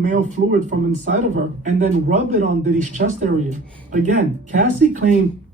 male fluid from inside of her and then rub it on Diddy's chest area. Again, Cassie claimed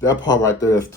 that part right there is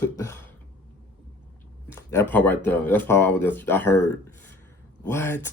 that part right there. That's part I heard. What?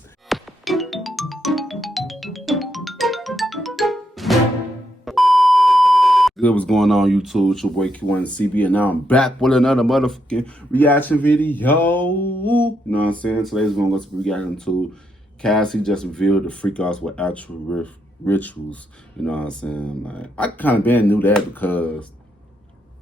Good, what's going on YouTube? It's your boy Kewonis CB, and now I'm back with another motherfucking reaction video. You know what I'm saying? Today's gonna go to reaction to Cassie just revealed the Freakoffs with actual rituals. You know what I'm saying? Like, I kind of been knew that because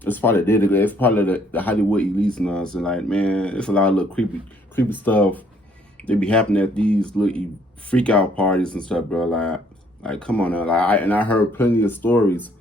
it's part of Diddy. It's part of the Hollywood elites. You know what I'm saying? Like, man, it's a lot of little creepy stuff they be happening at these little freak out parties and stuff, bro. Like come on now. Like, I heard plenty of stories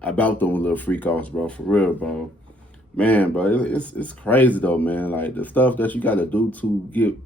about them little freak-offs, bro, for real, bro. Man, bro, it's crazy though, man. Like the stuff that you gotta do to get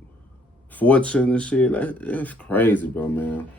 fortune and shit, like it's crazy, bro, man.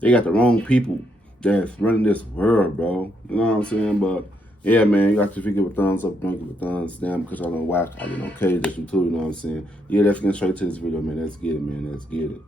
They got the wrong people that's running this world, bro. You know what I'm saying? But yeah, man, you got to give a thumbs up, don't give a thumbs down because I don't whack. I didn't okay that you too, you know what I'm saying? Yeah, let's get straight to this video, man. Let's get it, man. Let's get it.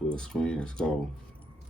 Full screen, let's go.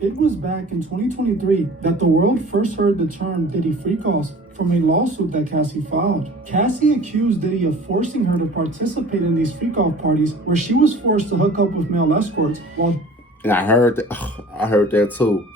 it was back in 2023 that the world first heard the term Diddy Freakoffs from a lawsuit that Cassie filed. Cassie accused Diddy of forcing her to participate in these freak-off parties where she was forced to hook up with male escorts while... And I heard that too.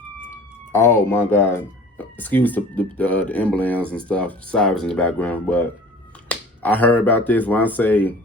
Oh my God. Excuse the ambulance and stuff, sirens in the background, but I heard about this when I say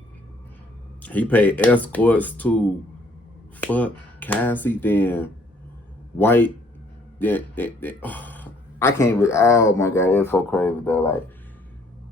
he paid escorts to fuck Cassie, then white, then I can't even, oh my God, it's so crazy though. Like,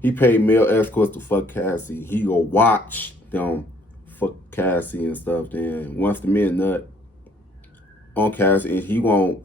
he paid male escorts to fuck Cassie. He go watch them fuck Cassie and stuff. Then once the men nut on Cassie, and he want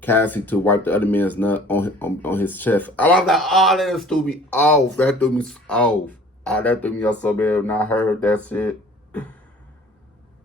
Cassie to wipe the other man's nut on his chest. I was like, oh, that threw me off. That threw me off. Oh, that threw me off so bad when I heard that shit.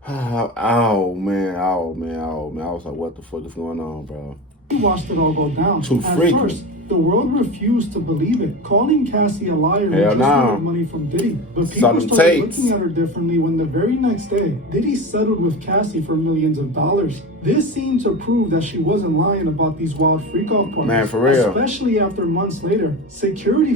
Oh man. I was like, what the fuck is going on, bro? He watched it all go down. Too freaky. At first, the world refused to believe it, calling Cassie a liar Hell and just wanted money from Diddy. But people started looking at her differently when the very next day, Diddy settled with Cassie for millions of dollars. This seemed to prove that she wasn't lying about these wild freak-off parties. Man, for real. Especially after months later, security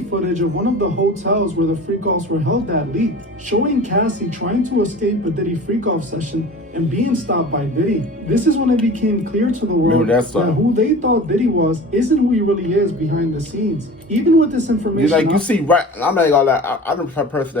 footage of one of the hotels where the freak-offs were held at leaked, showing Cassie trying to escape a Diddy freak-off session and being stopped by Diddy. This is when it became clear to the world that who they thought Diddy was isn't who he really is behind the scenes. Even with this information, like you see right. I'm not gonna lie. I'm the type of person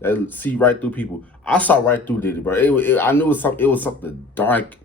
that see right through people. I saw right through Diddy, bro. I knew it was something dark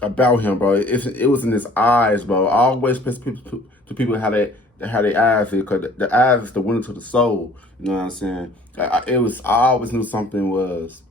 about him, bro. It was in his eyes, bro. I always express to people how their eyes is, because the eyes is the window to the soul. You know what I'm saying? I always knew something was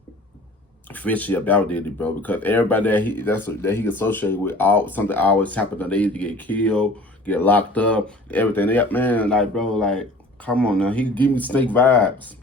fishy about Diddy, bro, because everybody that he associated with, something always happened. They either get killed, get locked up, everything. Man, like, bro, like, come on now. He give me snake vibes.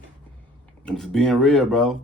I'm just being real, bro.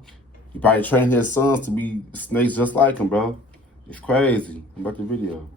He probably trained his sons to be snakes just like him, bro. It's crazy. About the video.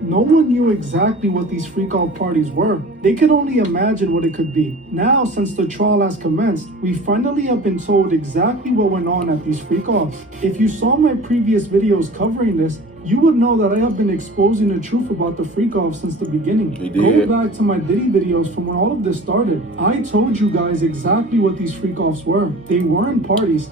No one knew exactly what these freak-out parties were. They could only imagine what it could be. Now, since the trial has commenced, we finally have been told exactly what went on at these freak-offs. If you saw my previous videos covering this, you would know that I have been exposing the truth about the freak-offs since the beginning. Go back to my Diddy videos from when all of this started. I told you guys exactly what these freak-offs were. They weren't parties.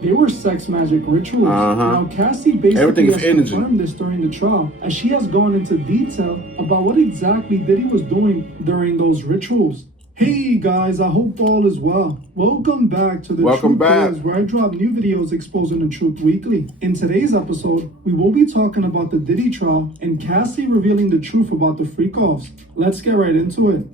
They were sex magic rituals. Now, Cassie basically has confirmed this during the trial, as she has gone into detail about what exactly Diddy was doing during those rituals. Hey guys, I hope all is well. Welcome back to the Truth Tales, where I drop new videos exposing the truth weekly. In today's episode, we will be talking about the Diddy trial and Cassie revealing the truth about the freak-offs. Let's get right into it.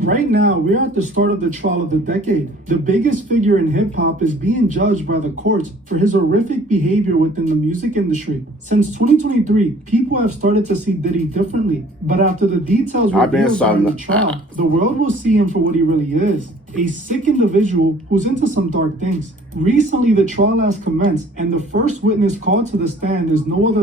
Right now, we're at the start of the trial of the decade. The biggest figure in hip-hop is being judged by the courts for his horrific behavior within the music industry. Since 2023, people have started to see Diddy differently. But after the details revealed during the trial, the world will see him for what he really is. a sick individual who's into some dark things. Recently, the trial has commenced, and the first witness called to the stand is no other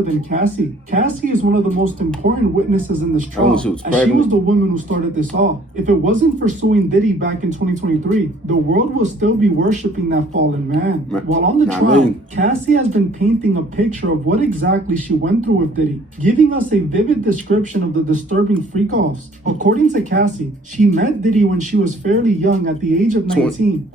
than Cassie. Cassie is one of the most important witnesses in this trial, as she was the woman who started this off. If it wasn't for suing Diddy back in 2023, the world will still be worshipping that fallen man. While on the trial, Cassie has been painting a picture of what exactly she went through with Diddy, giving us a vivid description of the disturbing freak-offs. According to Cassie, she met Diddy when she was fairly young at the age of 19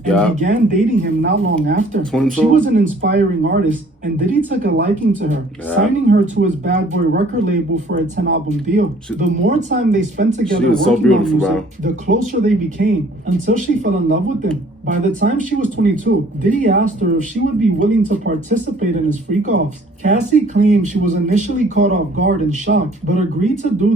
and began dating him not long after. 22. She was an inspiring artist, and Diddy took a liking to her, signing her to his Bad Boy record label for a 10-album deal. The more time they spent together working on music, the closer they became, until she fell in love with him. By the time she was 22, Diddy asked her if she would be willing to participate in his freak-offs. Cassie claimed she was initially caught off guard and shocked, but agreed to do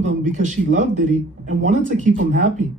them because she loved Diddy and wanted to keep him happy.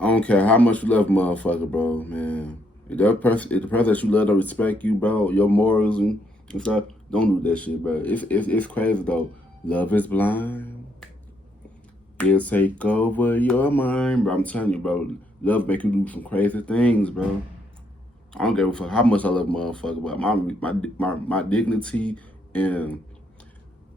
I don't care how much you love a motherfucker, bro, man. If the person that you love don't respect you, bro, your morals and stuff, don't do that shit, bro. It's crazy, though. Love is blind. It'll take over your mind, bro. I'm telling you, bro. Love make you do some crazy things, bro. I don't give a fuck how much I love a motherfucker, but my dignity and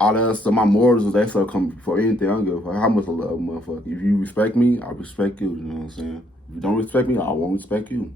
all that stuff, my morals, that stuff come before anything. I don't give a fuck how much I love a motherfucker. If you respect me, I respect you. You know what I'm saying? If you don't respect me, I won't respect you.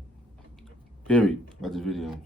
Period. Watch this video.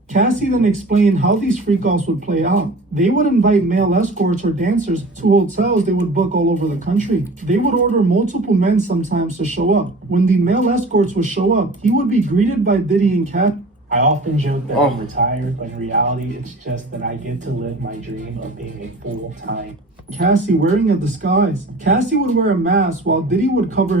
Cassie then explained how these freak-offs would play out. They would invite male escorts or dancers to hotels they would book all over the country. They would order multiple men sometimes to show up. When the male escorts would show up, he would be greeted by Diddy and Cat. I often joke that I'm retired, but in reality, it's just that I get to live my dream of being a full-time Cassie wearing a disguise. Cassie would wear a mask while Diddy would cover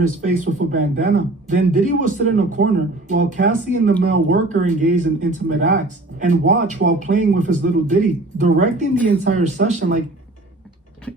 his face with a bandana. Then Diddy would sit in a corner while Cassie and the male worker engaged in intimate acts and watch while playing with his little Diddy, directing the entire session like...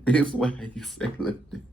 It's why you say little Diddy.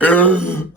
Sorry.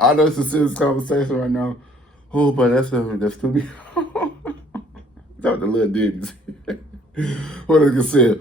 I know it's a serious conversation right now. Oh, but that's too me. That was the little Diddy. What I said.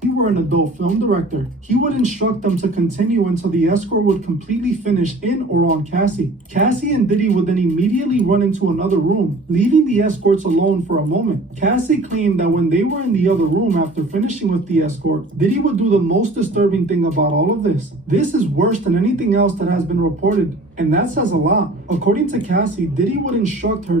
He were an adult film director. He would instruct them to continue until the escort would completely finish in or on Cassie. Cassie and Diddy would then immediately run into another room, leaving the escorts alone for a moment. Cassie claimed that when they were in the other room after finishing with the escort, Diddy would do the most disturbing thing about all of this. This is worse than anything else that has been reported, and that says a lot. According to Cassie, Diddy would instruct her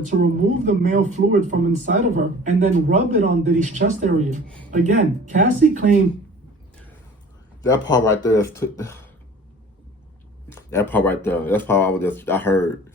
to remove the male fluid from inside of her and then rub it on Diddy's chest area. Again, Cassie claimed that part right there, that part right there, that's part I heard.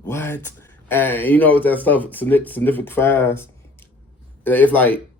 What? And you know that stuff significant fast. It's like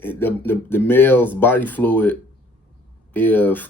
the male's body fluid is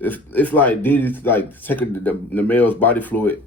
it's like Diddy's like taking the male's body fluid.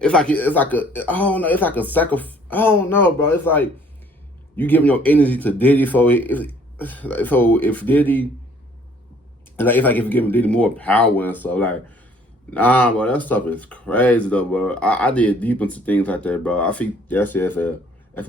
It's like a I don't know. It's like a sacrifice. I don't know, bro. It's like you giving your energy to Diddy, so if Diddy, like it's like if you give Diddy more power and stuff, like nah, bro, that stuff is crazy though, bro. I did deep into things like that, bro. I think that's a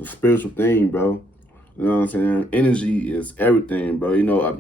spiritual thing, bro. You know what I'm saying? Energy is everything, bro. You know,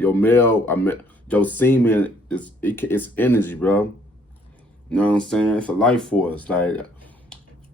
your semen it's energy, bro. You know what I'm saying? It's a life force. Like,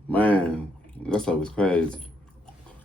man, that stuff is crazy.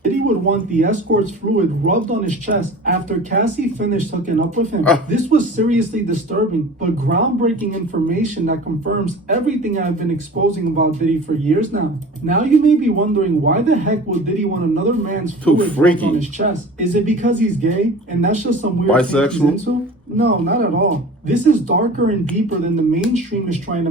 Diddy would want the escort's fluid rubbed on his chest after Cassie finished hooking up with him. This was seriously disturbing, but groundbreaking information that confirms everything I've been exposing about Diddy for years now. Now you may be wondering, why the heck would Diddy want another man's fluid rubbed on his chest? Is it because he's gay and that's just some weird thing he's into? No, not at all. This is darker and deeper than the mainstream is trying to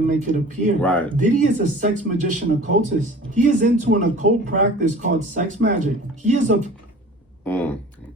make it appear. Right. Diddy is a sex magician occultist. He is into an occult practice called sex magic. He is a...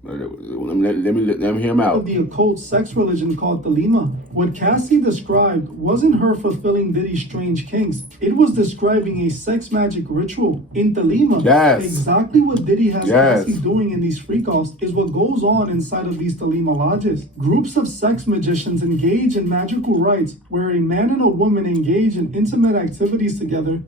Let me hear him out. Of the occult sex religion called Thelema. What Cassie described wasn't her fulfilling Diddy's strange kinks. It was describing a sex magic ritual. In Thelema, exactly what Diddy has Cassie doing in these freak-offs is what goes on inside of these Thelema lodges. Groups of sex magicians engage in magical rites where a man and a woman engage in intimate activities together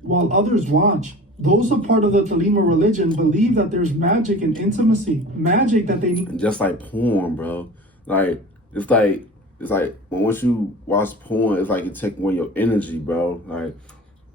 while others watch. Those a part of the Thelema religion believe that there's magic in intimacy, magic that they And just like porn, bro. Like it's like when once you watch porn, it's like it takes away your energy, bro. Like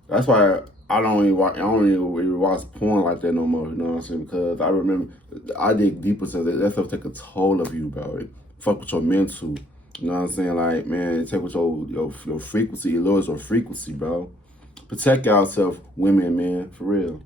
that's why I don't even really watch porn like that no more. You know what I'm saying? Because I remember I dig deeper to that stuff take a toll of you, bro. It fuck with your mental. You know what I'm saying? Like, man, it take with your frequency. It lowers your frequency, bro. Protect yourself, women, man, for real.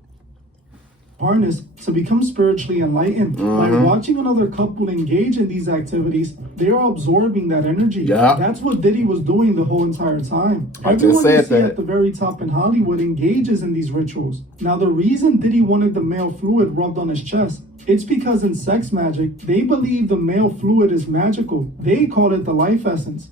harness to become spiritually enlightened. By watching another couple engage in these activities, they are absorbing that energy. Yeah. That's what Diddy was doing the whole entire time. I just Everyone you said see that. at the very top in Hollywood engages in these rituals. Now, the reason Diddy wanted the male fluid rubbed on his chest, it's because in sex magic, they believe the male fluid is magical. They call it the life essence.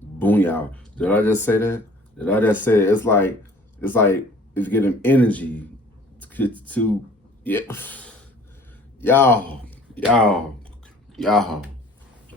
Boom, y'all. Did I just say that? Did I just say it? It's like it's getting energy to yeah. Y'all.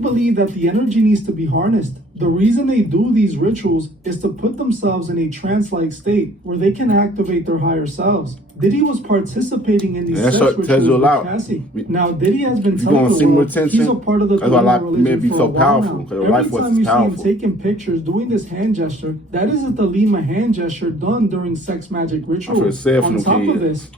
Believe that the energy needs to be harnessed. The reason they do these rituals is to put themselves in a trance-like state where they can activate their higher selves. Diddy was participating in these And that sex tells rituals you a with lot. Cassie. Now, Diddy has been If you telling gonna the see more world attention, he's a part of the that's why a lot Thelema of men religion be for so a while powerful, now. 'cause their Every life was time you see him powerful. taking pictures, doing this hand gesture, that is a Thelema hand gesture done during sex magic rituals. said from On the top of kid. this,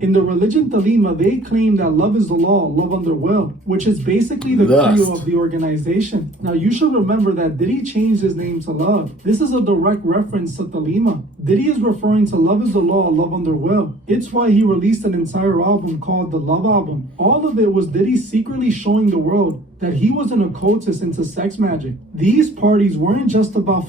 in the religion Thelema, they claim that love is the law, love under will, which is basically the Lust. credo of the organization. Now, you should remember that Diddy changed his name to Love. This is a direct reference to Thelema. Diddy is referring to love is the law, love under will. It's why he released an entire album called the Love Album. All of it was Diddy secretly showing the world that he was an occultist into sex magic. These parties weren't just about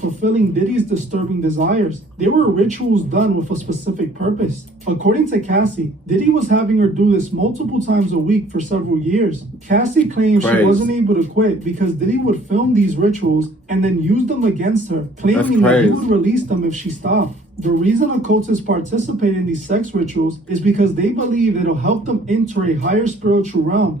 fulfilling Diddy's disturbing desires. They were rituals done with a specific purpose. According to Cassie, Diddy was having her do this multiple times a week for several years. Cassie claims she Crazy. wasn't able to quit because Diddy would film these rituals and then use them against her, claiming that he crazy. would release them if she stopped. The reason occultists participate in these sex rituals is because they believe it'll help them enter a higher spiritual realm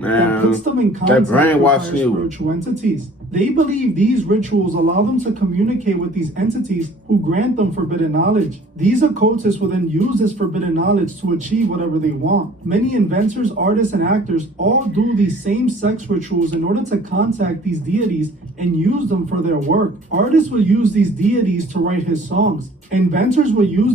that Man, puts them in that contact with brainwash higher you. spiritual entities. They believe these rituals allow them to communicate with these entities who grant them forbidden knowledge. These occultists will then use this forbidden knowledge to achieve whatever they want. Many inventors, artists, and actors all do these same sex rituals in order to contact these deities and use them for their work. Artists will use these deities to write his songs. Inventors will use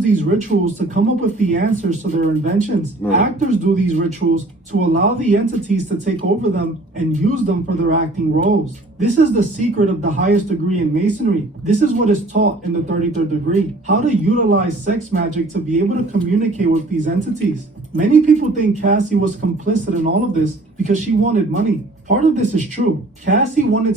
these rituals to come up with the answers to their inventions. Actors do these rituals to allow the entities to take over them and use them for their acting roles. This is the secret of the highest degree in masonry. This is what is taught in the 33rd degree. How to utilize sex magic to be able to communicate with these entities. Many people think Cassie was complicit in all of this because she wanted money. Part of this is true. Cassie wanted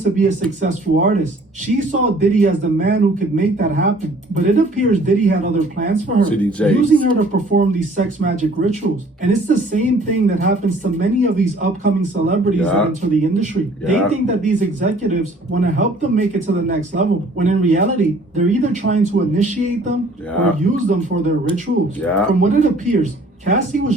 to be a successful artist. She saw Diddy as the man who could make that happen. But it appears Diddy had other plans for her, CDJs. using her to perform these sex magic rituals. And it's the same thing that happens to many of these upcoming celebrities that enter the industry. Yeah. They think that these executives want to help them make it to the next level, when in reality, they're either trying to initiate them or use them for their rituals. Yeah. From what it appears, Cassie was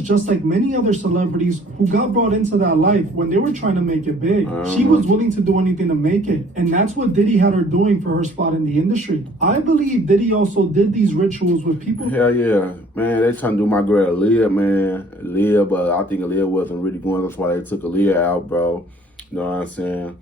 just like many other celebrities who got brought into that life when they were trying to make it big. She was willing to do anything to make it, and that's what Diddy had her doing for her spot in the industry. I believe Diddy also did these rituals with people. Hell yeah. Man, they trying to do my girl Aaliyah, man. Aaliyah, but I think Aaliyah wasn't really going. That's why they took Aaliyah out, bro. You know what I'm saying?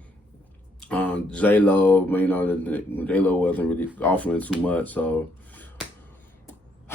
J-Lo, you know, J-Lo wasn't really offering too much, so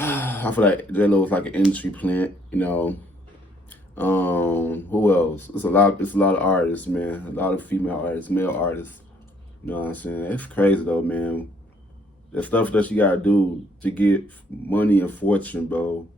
I feel like J-Lo was like an industry plant, you know. Who else? It's a lot of artists, man. A lot of female artists, male artists. You know what I'm saying? It's crazy though, man. The stuff that you gotta do to get money and fortune, bro.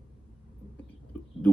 The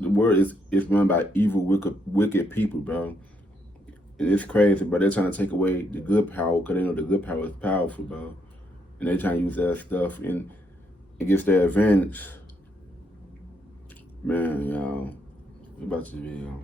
world is run by evil, wicked people, bro. And it's crazy, bro. They're trying to take away the good power because they know the good power is powerful, bro. And they're trying to use that stuff and it gets their advantage. Man, y'all. What about this video?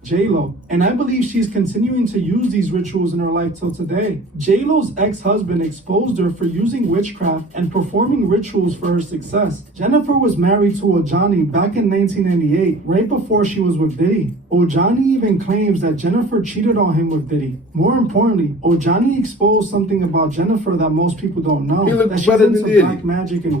J-Lo, and I believe she's continuing to use these rituals in her life till today. J-Lo's ex-husband exposed her for using witchcraft and performing rituals for her success. Jennifer was married to a Johnny back in 1998, right before she was with Diddy. Ojani even claims that Jennifer cheated on him with Diddy. More importantly, Ojani exposed something about Jennifer that most people don't know. He looks That she's better than into Diddy. black magic and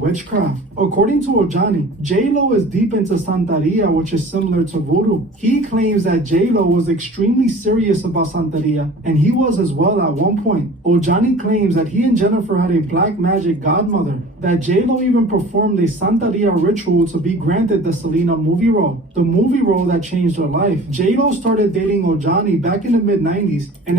witchcraft. According to Ojani, J-Lo is deep into Santeria, which is similar to voodoo. He claims that J-Lo was extremely serious about Santeria, and he was as well at one point. Ojani claims that he and Jennifer had a black magic godmother, that J-Lo even performed a Santeria ritual to be granted the Selena movie role, the movie role that changed her life. J-Lo started dating Ojani back in the mid-90s and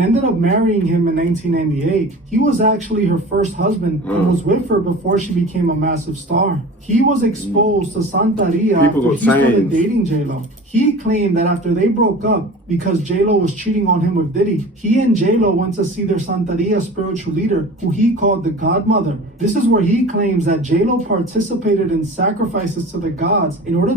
ended up marrying him in 1998. He was actually her first husband and was with her before she became a massive star. He was exposed to Santeria after he started dating J-Lo. He claimed that after they broke up, because J-Lo was cheating on him with Diddy, he and J-Lo went to see their Santeria spiritual leader, who he called the Godmother. This is where he claims that J-Lo participated in sacrifices to the gods in order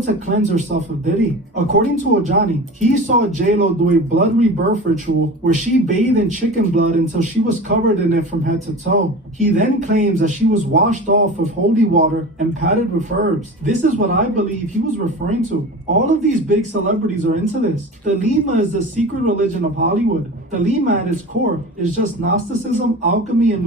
to cleanse herself of Diddy. According to Ojani, he saw J-Lo do a blood rebirth ritual where she bathed in chicken blood until she was covered in it from head to toe. He then claims that she was washed off with holy water and patted with herbs. This is what I believe he was referring to. All of these big celebrities are into this. The Lima is the secret religion of Hollywood. The Lima at its core is just Gnosticism, alchemy, and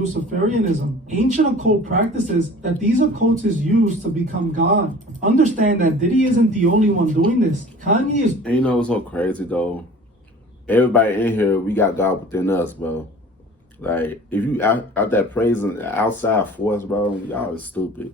Luciferianism, ancient occult practices that these occultists use to become God. Understand that Diddy isn't the only one doing this. Kanye is... And you know what's so crazy though? Everybody in here, we got God within us, bro. Like, if you out there praising the outside force, bro, y'all is stupid.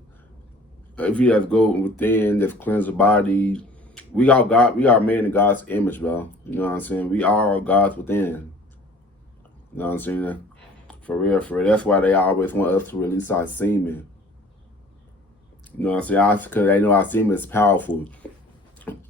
If you just go within, just cleanse the body, we are God. We are made in God's image, bro. You know what I'm saying? We are God's within. You know what I'm saying? For real, for real. That's why they always want us to release our semen. You know what I'm saying? Because they know our semen is powerful.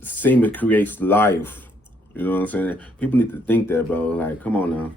Semen creates life. You know what I'm saying? People need to think that, bro. Like, come on now.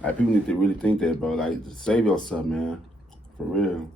Like, people need to really think that, bro. Like, save yourself, man. For real.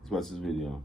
Let's watch this video.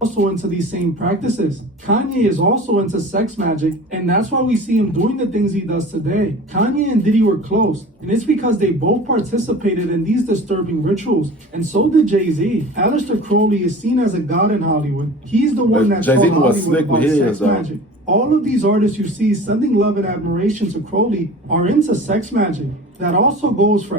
Also into these same practices. Kanye is also into sex magic, and that's why we see him doing the things he does today. Kanye and Diddy were close, and it's because they both participated in these disturbing rituals, and so did Jay-Z. Aleister Crowley is seen as a god in Hollywood. He's the one that taught Hollywood about sex magic. All of these artists you see sending love and admiration to Crowley are into sex magic. That also goes for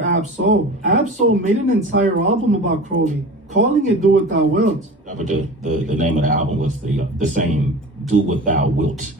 Ab-Soul. Ab-Soul made an entire album about Crowley, calling it Do What Thou Wilt. But the name of the album was the same, Do What Thou Wilt,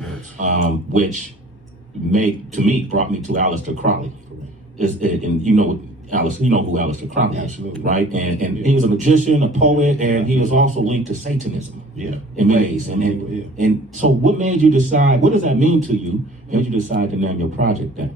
which brought me to Aleister Crowley. And you know Alice, you know who Aleister Crowley is, absolutely, right? And he was a magician, a poet, and he was also linked to Satanism. Yeah. In ways. And so what made you decide, what does that mean to you, made you decide to name your project that?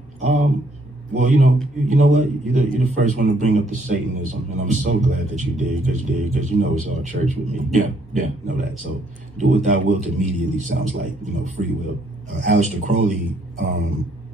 Well, you know what? You're the first one to bring up the Satanism, and I'm so glad that you did, because you know it's all church with me. Yeah. You know that. So, Do What Thou Wilt immediately sounds like, free will. Aleister Crowley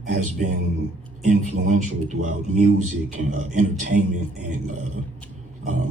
has been influential throughout music and entertainment and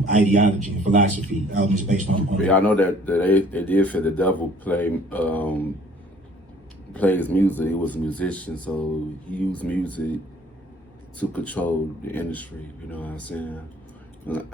ideology and philosophy. Albums based on. Yeah, I know that they did say the devil plays music. He was a musician, so he used music to control the industry. You know what I'm saying?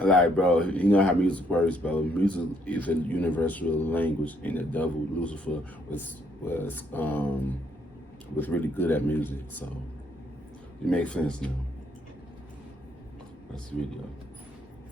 Like, bro, you know how music works, bro. Music is a universal language, and the devil, Lucifer, was really good at music. So it makes sense now. That's the video.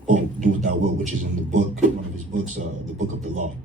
Oh, Do What Thou Wilt, which is in the book, one of his books, the Book of the Law.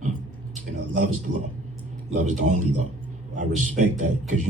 Love is the law. Love is the only law. I respect that because,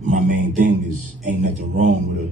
my main thing is ain't nothing wrong with a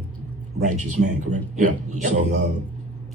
righteous man, correct? Yeah. Yep. So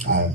I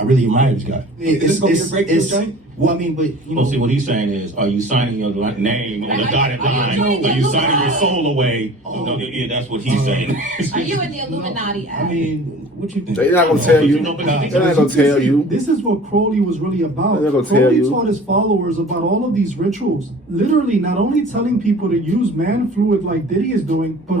really admire this guy. This gonna be a breakthrough, Jay? Well, I mean, but Well, see, what he's saying is, are you signing your name on the dotted line? Are you signing your soul away? No, yeah, that's what he's saying. Are you in the Illuminati? I mean, what you think? They're not gonna tell you. They're not gonna tell you. This is what Crowley was really about. They're not gonna tell Crowley you. taught his followers about all of these rituals. Literally, not only telling people to use man fluid like Diddy is doing, but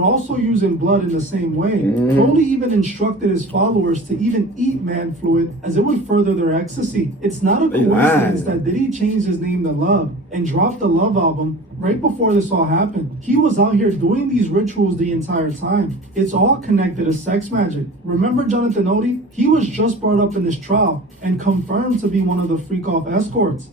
also using blood in the same way. Crowley even instructed his followers to even eat man fluid, as it would further their ecstasy. It's not a coincidence that Diddy changed his name to Love and dropped the Love album right before this all happened. He was out here doing these rituals the entire time. It's all connected to sex magic. Remember Jonathan Odie? He was just brought up in this trial and confirmed to be one of the Freakoff escorts.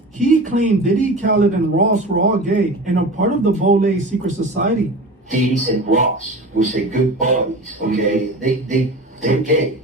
He claimed Diddy, Khaled, and Ross were all gay and a part of the Bolé secret society. Diddy and Ross, which are good buddies, okay? They're gay.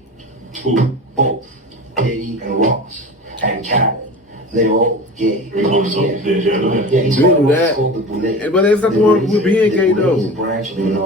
Who? Both. Diddy and Ross. And Khaled. They're all gay. Yeah, go ahead. Yeah, he's Didn't do called that. the Boulay. But it's not the one with being gay, though. That's probably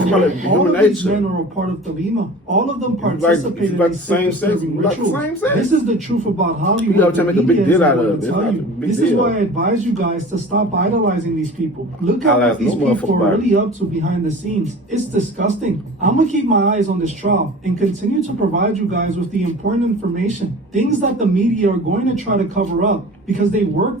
All of human these nature. men are a part of Thelema. All of them It's like participated the in these same secret sex. serving Like the rituals. same sex. This is the truth about Hollywood. You gotta try to make a big The media deal out isn't of going it. to It's tell not a you. big This is deal. why I advise you guys to stop idolizing these people. Look at I'll what ask these no people are motherfucker. really up to behind the scenes. It's disgusting. I'm gonna keep my eyes on this trial and continue to provide you guys with the important information. Things that the media are going to try to cover up because they work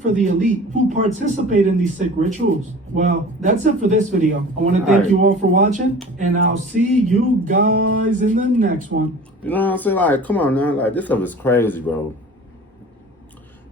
for the elite who participate in these sick rituals. Well, that's it for this video. I want to thank Alright. you all for watching, and I'll see you guys in the next one. You know what I'm saying? Like, come on now. Like, this stuff is crazy, bro.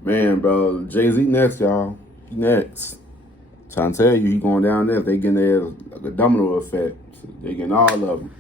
Man, bro. Jay-Z next, y'all. He next. Trying to tell you, he going down there. They getting there like a domino effect. They getting all of them.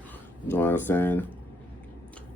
You know what I'm saying?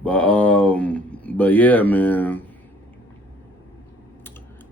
But yeah, man.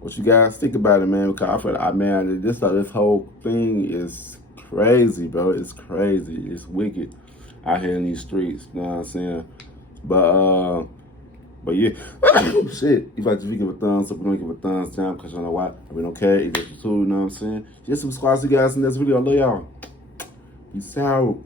What you guys think about it, man? Because I feel like, man, this whole thing is crazy, bro. It's crazy. It's wicked out here in these streets. You know what I'm saying? But yeah, shit. If you give a thumbs up, we don't give a thumbs down because you know why? We don't care. It's just too, you know what I'm saying? Just subscribe to you guys in this video. I love y'all. Peace out.